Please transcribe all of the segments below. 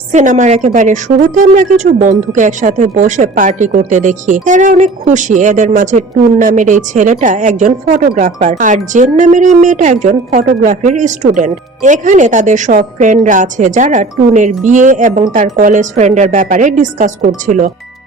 সিনেমার একেবারে শুরুতে আমরা কিছু বন্ধুকে একসাথে বসে পার্টি করতে দেখি। এরা অনেক খুশি। এদের মাঝে টুন নামের এই ছেলেটা একজন ফটোগ্রাফার আর জেন নামের এই মেয়েটা একজন ফটোগ্রাফির স্টুডেন্ট। এখানে তাদের সব ফ্রেন্ডরা আছে যারা টুনের বিয়ে এবং তার কলেজ ফ্রেন্ডের ব্যাপারে ডিসকাস করছিল।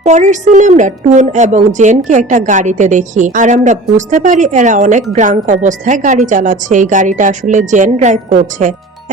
পরের সিনে আমরা টুন এবং জেনকে একটা গাড়িতে দেখি আর আমরা বুঝতে পারি এরা অনেক ড্রাঙ্ক অবস্থায় গাড়ি চালাচ্ছে। এই গাড়িটা আসলে জেন ড্রাইভ করছে।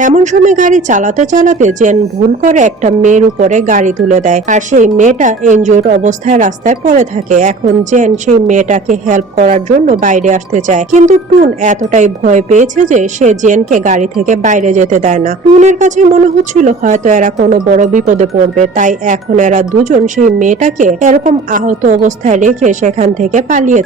এমন সময় গাড়ি চালাতে চালাতে জেন ভুল করে একটা মেয়ের উপরে গাড়ি তুলে দেয় আর সেই মেয়েটা ইনজুর্ড অবস্থায় রাস্তায় পড়ে থাকে। এখন জেন সেই মেয়েটাকে হেল্প করার জন্য বাইরে আসতে চায়, কিন্তু টুন এতটাই ভয় পেয়েছে যে সে জেনকে গাড়ি থেকে বাইরে যেতে দেয় না। টুনের কাছে মনে হচ্ছিল হয়তো এরা কোনো বড় বিপদে পড়বে, তাই এখন এরা দুজন সেই মেয়েটাকে এরকম আহত অবস্থায় রেখে সেখান থেকে পালিয়ে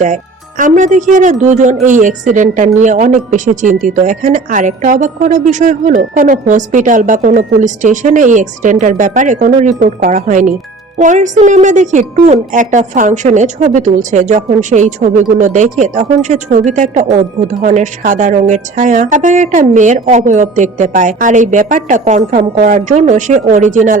যায়। আমরা দেখি এরা দুজন এই অ্যাক্সিডেন্টটা নিয়ে অনেক বেশি চিন্তিত। এখানে আরেকটা অবাক করা বিষয় হলো কোনো হসপিটাল বা কোনো পুলিশ স্টেশনে এই অ্যাক্সিডেন্টের ব্যাপারে কোনো রিপোর্ট করা হয়নি। পরের সিনে আমরা দেখি টুন একটা ফাংশনে ছবি তুলছে। যখন সেই ছবিগুলো দেখে তখন সে ছবিতে একটা অদ্ভুত ধরনের সাদা রঙের ছায়া এবং একটা মেয়ের অবয়ব দেখতে পায়। আর এই ব্যাপারটা কনফার্ম করার জন্য সে অরিজিনাল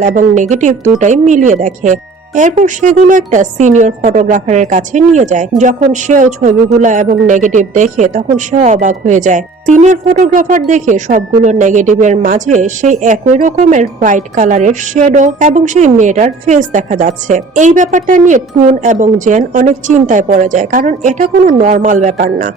এবং নেগেটিভ দুটাই মিলিয়ে দেখে। এরপর সেগুলো একটা সিনিয়র ফটোগ্রাফারের কাছে নিয়ে যায়। যখন সেও ছবিগুলো এবং নেগেটিভ দেখে তখন সেও অবাক হয়ে যায়। সিনিয়র ফটোগ্রাফার দেখে সবগুলো নেগেটিভের মাঝে সেই একই রকমের হোয়াইট কালারের শেডো এবং সেই মেয়েটার ফেস দেখা যাচ্ছে। এই ব্যাপারটা নিয়ে টুন এবং জেন অনেক চিন্তায় পড়ে যায়, কারণ এটা কোনো নর্মাল ব্যাপার না।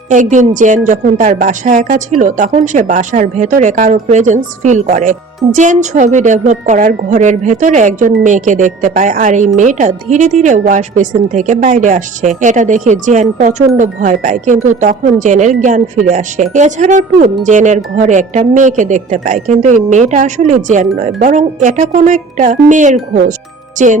একদিন জেন যখন তার বাসায় একা ছিল তখন সে বাসার ভেতরে কারো প্রেজেন্স ফিল করে। জেন ছবি ডেভেলপ করার ঘরের ভেতরে একজন মেয়েকে দেখতে পায় আর এই মেয়েটা ধীরে ধীরে ওয়াশ বেসিন থেকে বাইরে আসছে। এটা দেখে জেন প্রচন্ড ভয় পায়, কিন্তু তখন জেনের জ্ঞান ফিরে আসে। এছাড়াও টুন জেনের ঘরে একটা মেয়েকে দেখতে পায়, কিন্তু এই মেয়েটা আসলে জেন নয়, বরং এটা কোনো একটা মেয়ের ঘোষ। জেন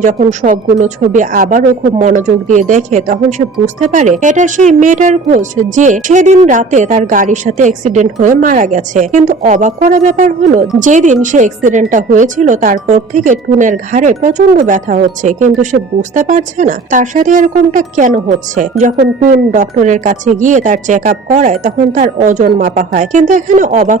যখন সবগুলো ছবি আবারও খুব মনোযোগ দিয়ে দেখে তখন সে বুঝতে পারে এটা সেই মেয়েটার ঘোষ যে সেদিন রাতে তার গাড়ির সাথে অ্যাক্সিডেন্ট হয়ে মারা গেছে। কিন্তু অবাক করা ব্যাপার হলো, যেদিন সে অ্যাক্সিডেন্টটা হয়েছিল তারপর থেকে টুনের ঘাড়ে প্রচন্ড ব্যথা হচ্ছে, কিন্তু সে বুঝতে পারছে না তার সাথে এরকমটা কেন হচ্ছে। যখন টুন ডক্টরের কাছে গিয়ে তার চেক আপ করায় তখন তার ওজন মাপা হয়, কিন্তু এখানে অবাক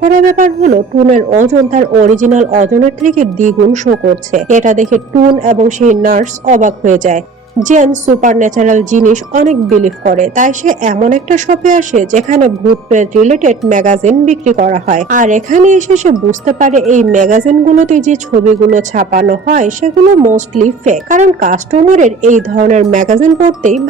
করা ব্যাপার হলো টুনের ওজন তার অরিজিনাল ওজনের থেকে দ্বিগুণ শো করছে। এটা দেখে টুন এবং সেই নার্স অবাক হয়ে যায়। জেন সুপার ন্যাচারাল জিনিস অনেক বিলিভ করে, তাই সে এমন একটা শপে আসে যেখানে ভূত প্রেত রিলেটেড ম্যাগাজিন বিক্রি করা হয়। আর এখানে এসে সে বুঝতে পারে এই ম্যাগাজিন গুলোতে যে ছবিগুলো ছাপানো হয় সেগুলো মোস্টলি ফেক, কারণ কাস্টমারের এই ধরনের ম্যাগাজিন পড়তেই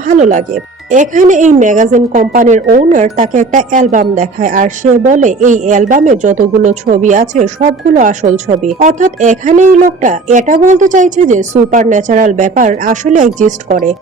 ভালো লাগে। এখানে এই ম্যাগাজিন কোম্পানির ওনার তাকে একটা অ্যালবাম দেখায় আর সে বলে এই অ্যালবামে যতগুলো ছবি আছে সবগুলো আসল ছবি। অর্থাৎ এখানে এই লোকটা এটা বলতে চাইছে যে সুপার ন্যাচারাল ব্যাপার আসলে এক্সিস্ট করে।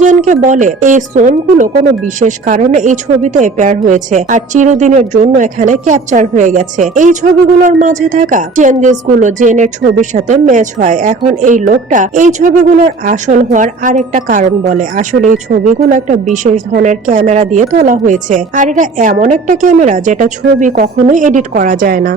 জেনকে বলে এই স্টোনগুলো কোনো বিশেষ কারণে এই ছবিতে অ্যাপিয়ার হয়েছে আর চিরদিনের জন্য এখানে ক্যাপচার হয়ে গেছে। এই ছবিগুলোর মাঝে থাকা চেঞ্জেস গুলো জেনের ছবির সাথে ম্যাচ হয়। এখন এই লোকটা এই ছবিগুলোর আসল হওয়ার আরেকটা কারণ বলে। আসলে এই ছবিগুলো একটা বিশেষ ধরনের ক্যামেরা দিয়ে তোলা হয়েছে আর এটা এমন একটা ক্যামেরা যেটা ছবি কখনোই এডিট করা যায় না।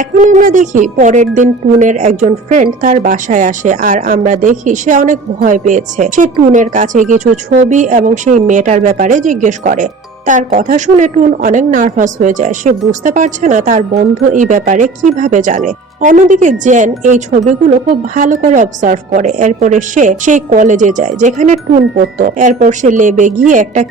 এখন আমরা দেখি পরের দিন টুনের একজন ফ্রেন্ড তার বাসায় আসে আর আমরা দেখি সে অনেক ভয় পেয়েছে। সে টুনের কাছে কিছু ছবি এবং সেই মেয়েটার ব্যাপারে জিজ্ঞেস করে। তার কথা শুনে টুন অনেক নার্ভাস হয়ে যায়। সে বুঝতে পারছে না তার বন্ধু এই ব্যাপারে কিভাবে জানে। অন্যদিকে জেন এই ছবিগুলো খুব ভালো করে অবজার্ভ করে। এরপরে সে সেই কলেজে যায় যেখানে টুন পড়তো। এরপর সে লেবে গিয়ে একটা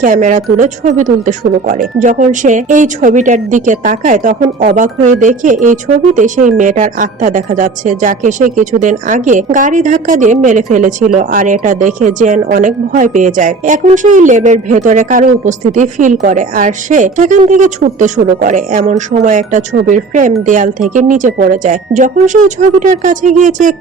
ক্যামেরা তুলে ছবি তুলতে শুরু করে। যখন সে এই ছবিটার দিকে তাকায় তখন অবাক হয়ে দেখে এই ছবিতে সেই মেয়েটার আত্মা দেখা যাচ্ছে যাকে সে কিছুদিন আগে গাড়ি ধাক্কা দিয়ে মেরে ফেলেছিল। আর এটা দেখে জেন অনেক ভয় পেয়ে যায়। এখন সেই লেবের ভেতরে কারো উপস্থিতি ফিল করে আর সে সেখান থেকে ছুটতে শুরু করে। এমন সময় একটা ছবির ফ্রেম দেয়াল থেকে নিচে পড়ে যায়। যখন সেই ছবিটার কাছে গিয়ে চেক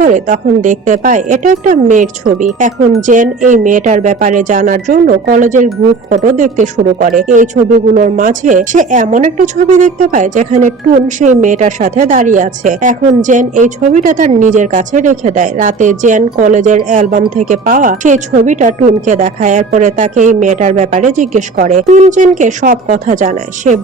করে তখন দেখতে পায় এটা একটা মেয়ের ছবি। এখন জেন এই মেয়েটার ব্যাপারে জানার জন্য কলেজের গ্রুপ ফটো দেখতে শুরু করে। এই ছবিগুলোর মাঝে সে এমন একটা ছবি দেখতে পায় যেখানে টুন সেই মেয়েটার সাথে দাঁড়িয়ে আছে। এখন জেন এই ছবিটা তার নিজের কাছে রেখে দেয়। রাতে জেন কলেজের অ্যালবাম থেকে পাওয়া সেই ছবিটা টুনকে দেখায়। এরপরে তাকে এই মেয়েটার ব্যাপারে জিজ্ঞেস করে। টুন জেনকে সব কথা জানায়। সে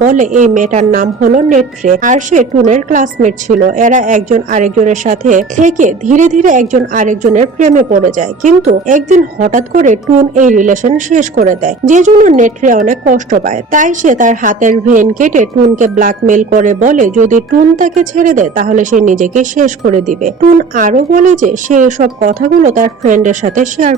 বলে এই মেয়েটার নাম হলো নেট্রে আর সে টুনের ক্লাসমেট ছিল। এরা একজন আরেকজনের সাথে থেকে ধীরে ধীরে একজন আরেকজনের প্রেমে পড়ে যায়, কিন্তু একদিন হঠাৎ করে টুন এই রিলেশন শেষ করে দেয়, যে জন্য নেট্রে অনেক কষ্ট পায়। তাই সে তার হাতের ভেন কেটে টুনকে ব্ল্যাকমেল করে বলে যদি টুন তাকে ছেড়ে দেয় তাহলে সে নিজেকে শেষ করে দিবে। টুন আরো বলে যে সে এসব কথাগুলো তার ফ্রেন্ডের সাথে শেয়ার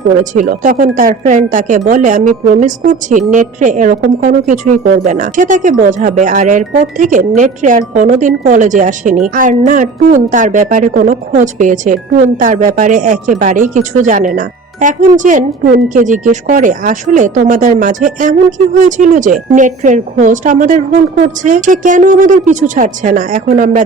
করেছিল। তখন তার ফ্রেন্ড তাকে বলে আমি প্রমিস করছি নেট্রে এরকম কোনো কিছুই করবে না, সে তাকে বোঝাবে। আর এরপর থেকে নেট্রে আর কোনোদিন কলেজে আসেনি, আর না টুন তার ব্যাপারে কোনো খোঁজ পেয়েছে। টুন তার ব্যাপারে একেবারেই কিছু জানে না। এখন জেন টুনকে জিজ্ঞেস করে আসলে তোমাদের মাঝে এমন কি হয়েছিল যে নেট্রের ঘোস্ট আমাদের হোল্ড করছে, সে কেন আমাদের পিছু ছাড়ছে না। এখন আমরা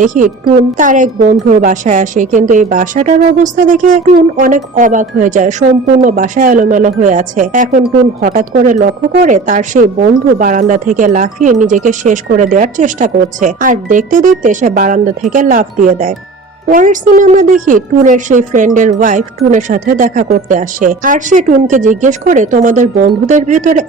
দেখি টুন তার এক বন্ধুর বাসায় আসে, কিন্তু এই বাসাটার অবস্থা দেখে টুন অনেক অবাক হয়ে যায়। সম্পূর্ণ বাসা এলোমেলো হয়ে আছে। এখন টুন হঠাৎ করে লক্ষ্য করে তার সেই বন্ধু বারান্দা থেকে লাফিয়ে নিজেকে শেষ করে দেওয়ার চেষ্টা করছে, আর দেখতে দেখতে সে বারান্দা থেকে লাফ দিয়ে দেয়। পরের সিনে আমরা দেখি টুনের সেই ফ্রেন্ডের ওয়াইফ টুনের সাথে দেখা করতে আসে, আর সে টুনকে জিজ্ঞেস করে তোমাদের বন্ধুদের ভেতরে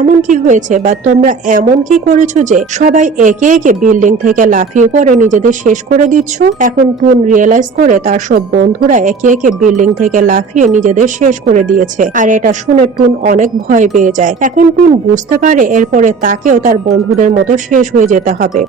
এমন কি হয়েছে বা তোমরা এমন কি করেছো যে সবাই একে একে বিল্ডিং থেকে লাফিয়ে পড়ে নিজেদের শেষ করে দিচ্ছ। এখন টুন রিয়েলাইজ করে তার সব বন্ধুরা একে একে বিল্ডিং থেকে লাফিয়ে নিজেদের শেষ করে দিয়েছে, আর এটা শুনে টুন অনেক ভয় পেয়ে যায়। এখন টুন বুঝতে পারে এরপরে তাকেও তার বন্ধুদের মতো শেষ হয়ে যেতে হবে।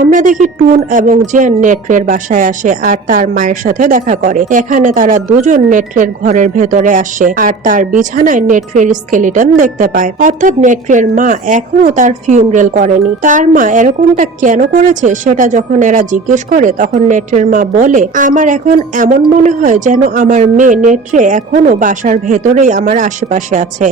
আমরা দেখি টুন এবং জেন নেট্রের বাসায় আসে আর তার মায়ের সাথে দেখা করে। এখানে তারা দুজন নেট্রের ঘরের ভেতরে আসে আর তার বিছানায় নেট্রের স্কেলিটন দেখতে পায়, অর্থাৎ নেট্রের মা এখনো তার ফিউনারেল করেনি। তার মা এরকমটা কেন করেছে সেটা যখন এরা জিজ্ঞেস করে তখন নেট্রের মা বলে আমার এখন এমন মনে হয় যেন আমার মেয়ে নেট্রে এখনো বাসার ভেতরেই আমার আশেপাশে আছে।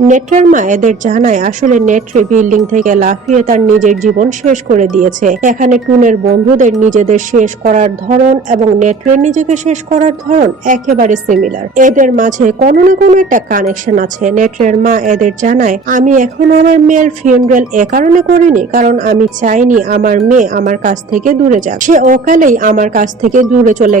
নেট্রের মা এদের জানায় আসলে নেট্রে বিল্ডিং থেকে লাফিয়ে তার নিজের জীবন শেষ করে দিয়েছে। এখানে টুনের বন্ধুদের নিজেদের শেষ করার ধরন এবং নেট্রের নিজেকে শেষ করার ধরন একেবারে সিমিলার। এদের মাঝে কোনো না কোনো একটা কানেকশন আছে। নেট্রের মা এদের জানায় আমি এখনো আমার মেয়ের ফিউনারেল এ কারণে করিনি কারণ আমি চাইনি আমার মেয়ে আমার কাছ থেকে দূরে যাক। সে অকালেই আমার কাছ থেকে দূরে চলে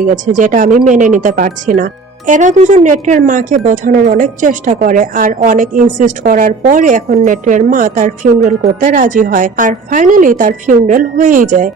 গেছে, যেটা আমি মেনে নিতে পারছি না। এরা দুজন নেট্রের মাকে বোঝানোর অনেক চেষ্টা করে আর অনেক ইনসিস্ট করার পরে এখন নেট্রের মা তার ফিউনারেল করতে রাজি হয় আর ফাইনালি তার ফিউনারেল হয়েই যায়।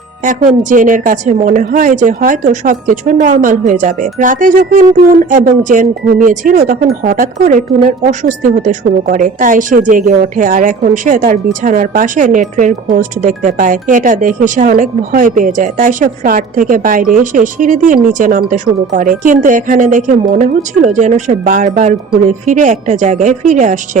এখন জেনের কাছে মনে হয় যে হয়তো সবকিছু নরমাল হয়ে যাবে। রাতে যখন টুন এবং জেন ঘুমিয়েছিল তখন হঠাৎ করে টুনের অস্বস্তি হতে শুরু করে, তাই সে জেগে ওঠে আর এখন সে তার বিছানার পাশে নেট্রের ঘোস্ট দেখতে পায়। এটা দেখে সে অনেক ভয় পেয়ে যায়, তাই সে ফ্ল্যাট থেকে বাইরে এসে সিঁড়ি দিয়ে নিচে নামতে শুরু করে। কিন্তু এখানে দেখে মনে হচ্ছিল যেন সে বারবার ঘুরে ফিরে একটা জায়গায় ফিরে আসছে,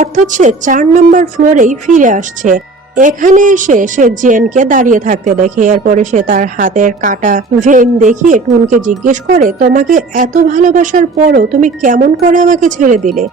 অর্থাৎ সে 4 নম্বর ফ্লোরেই ফিরে আসছে। এখানে এসে সে জেনকে দাঁড়িয়ে থাকতে দেখে। এরপরে সে তার হাতের কাটা ভেন দেখিয়ে টুনকে জিজ্ঞেস করে তোমাকে এত ভালোবাসার পরও তুমি কেমন করে আমাকে ছেড়ে দিলে।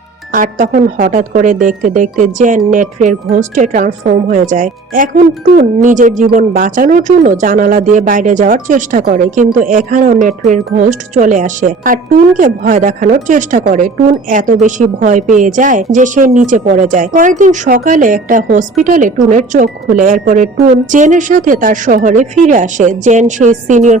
আর তখন হঠাৎ করে দেখতে দেখতে জেন নেট্রের ঘোস্টে ট্রান্সফর্ম হয়ে যায়। এখন টুন নিজের জীবন বাঁচানোর জন্য জানালা দিয়ে বাইরে যাওয়ার চেষ্টা করে, কিন্তু এখানেও নেট্রের ঘোস্ট চলে আসে আর টুনকে ভয় দেখানোর চেষ্টা করে। টুন এত বেশি ভয় পেয়ে যায় যে সে নিচে পড়ে যায়। পরের দিন সকালে একটা হসপিটালে টুনের চোখ খুলে। এরপরে টুন জেনের সাথে তার শহরে ফিরে আসে। জেন সেই সিনিয়র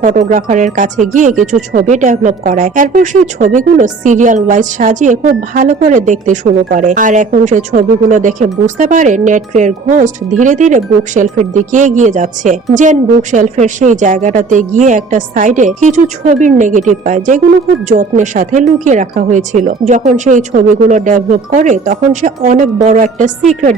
ফটোগ্রাফারের কাছে গিয়ে কিছু ছবি ডেভেলপ করায়। এরপর সেই ছবিগুলো সিরিয়াল ওয়াইজ সাজিয়ে খুব ভালো করে দেখতে শুরু করে। আর এখন সে ছবিগুলো দেখে বুঝতে পারে নেট্রের ঘোস্ট ধীরে ধীরে বুক শেলফের দিকে এগিয়ে যাচ্ছে। জেন বুক শেলফের সেই জায়গাটাতে গিয়ে একটা সাইডে কিছু ছবির নেগেটিভ পায় যেগুলো খুব যত্নের সাথে লুকিয়ে রাখা হয়েছিল। যখন সেই ছবিগুলো ডেভেলপ করে তখন সে অনেক বড় একটা সিক্রেট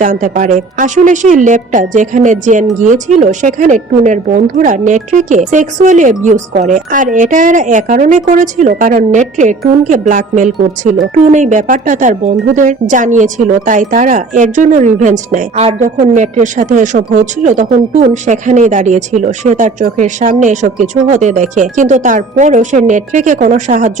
জানতে পারে। আসলে সেই ল্যাবটা যেখানে জেন গিয়েছিল সেখানে টুনের বন্ধুরা নেট্রেকে সেক্সুয়ালি অ্যাবিউজ করে, আর এটা এরা এ কারণে করেছিল কারণ নেট্রে টুনকে ব্ল্যাকমেল করছিল। টুন এই ব্যাপারটা তার বন্ধুদের জানিয়েছিল, তাই তারা এর জন্য রিভেঞ্জ নেয়। আর যখন নেট্রের সাথে এসব হচ্ছিল তখন টুন সেখানেই দাঁড়িয়েছিল। সে তার চোখের সামনে এসব কিছু হতে দেখে, কিন্তু তারপরও সে নেট্রেকে কোনো সাহায্য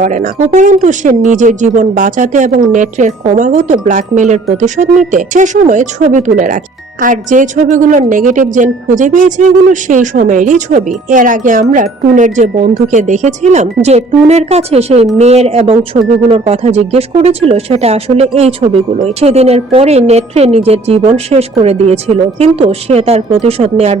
করে না। উপরন্তু সে নিজের জীবন বাঁচাতে এবং নেট্রের ক্রমাগত ব্ল্যাকমেলের প্রতিশোধ নিতে সে সময় ছবি তুলে রাখে। আর যে ছবিগুলোর নেগেটিভ জেন খুঁজে পেয়েছে এগুলো সেই সময়েরই ছবি। এর আগে আমরা টুনের যে বন্ধুকে দেখেছিলাম যে টুনের কাছে সেই মেয়ের এবং ছবিগুলোর কথা জিজ্ঞেস করেছিল, সেটা আসলে এই ছবিগুলোই। সেদিনের পরে নেট্রে নিজের জীবন শেষ করে দিয়েছিল, কিন্তু সে তার প্রতিশোধ নেওয়ার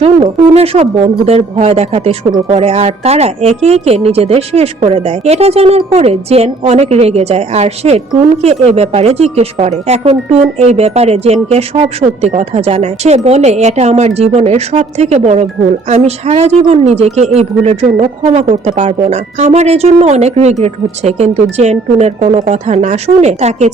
জন্য টুনের সব বন্ধুদের ভয় দেখাতে শুরু করে আর তারা একে একে নিজেদের শেষ করে দেয়। এটা জানার পরে জেন অনেক রেগে যায় আর সে টুনকে এ ব্যাপারে জিজ্ঞেস করে। এখন টুন এই ব্যাপারে জেনকে সব সত্যি কথা জানায়। জানায়। সে বলে, এটা আমার জীবনের সব থেকে বড় ভুল, আমি সারা জীবন নিজেকে এই ভুলের জন্য ক্ষমা করতে পারবো না, আমার এজন্য অনেক রিগ্রেট হচ্ছে। কিন্তু জেন টুনের কোনো কথা না শুনে তাকে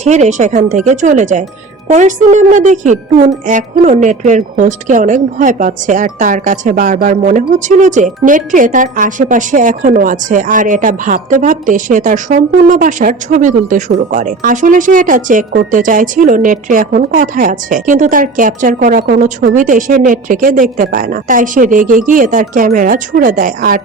ছেড়ে সেখান থেকে চলে যায়। পরের সিনে আমরা দেখি টুন এখনো নেট্রের ঘোস্টকে অনেক ভয় পাচ্ছে, আর তার কাছে বারবার মনে হচ্ছিল যে নেট্রে তার আশেপাশে এখনো আছে। আর এটা ভাবতে ভাবতে সে তার সম্পূর্ণ বাসার ছবি তুলতে শুরু করে। আসলে সে এটা চেক করতে চাইছিল নেট্রে এখন কোথায় আছে, কিন্তু তার ক্যাপচার করা কোনো ছবিতে সে নেট্রেকে দেখতে পায় না। তাই সে রেগে গিয়ে তার ক্যামেরা ছুড়ে দেয়, আর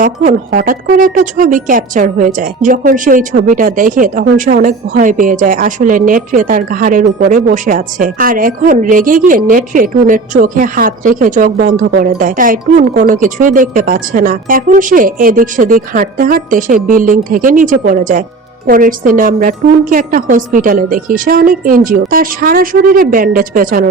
তখন হঠাৎ করে একটা ছবি ক্যাপচার হয়ে যায়। যখন সেই ছবিটা দেখে তখন সে অনেক ভয় পেয়ে যায়। আসলে নেট্রে তার ঘাড়ের উপরে বসে আছে, আর এখন রেগে গিয়ে নেট্রে টুনের চোখে হাত রেখে চোখ বন্ধ করে দেয়। তাই টুন কোনো কিছুই দেখতে পাচ্ছে না। এখন সে এদিক সেদিক হাঁটতে হাঁটতে সে বিল্ডিং থেকে নিচে পড়ে যায়। পরের সিনে আমরা টুনকে একটা হসপিটালে দেখি। সে অনেক এনজিও, তার সারা শরীরে ব্যান্ডেজ পেঁচানো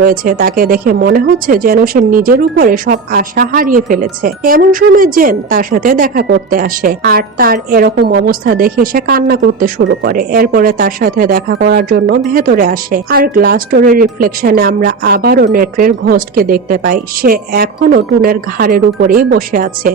রয়েছে। তাকে দেখে মনে হচ্ছে যেন সে নিজের উপরে সব আশা হারিয়ে ফেলেছে। এমন সময় জেন তার সাথে দেখা করতে আসে, আর তার এরকম অবস্থা দেখে সে কান্না করতে শুরু করে। এরপরে তার সাথে দেখা করার জন্য ভেতরে আসে, আর গ্লাস ডোরের রিফ্লেকশনে আমরা আবারও নেট্রের ঘোস্টকে দেখতে পাই। সে এখনো টুনের ঘাড়ের উপরেই বসে আছে।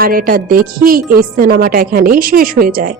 আর এটা দেখিয়েই এই সিনেমাটা এখানেই শেষ হয়ে যায়।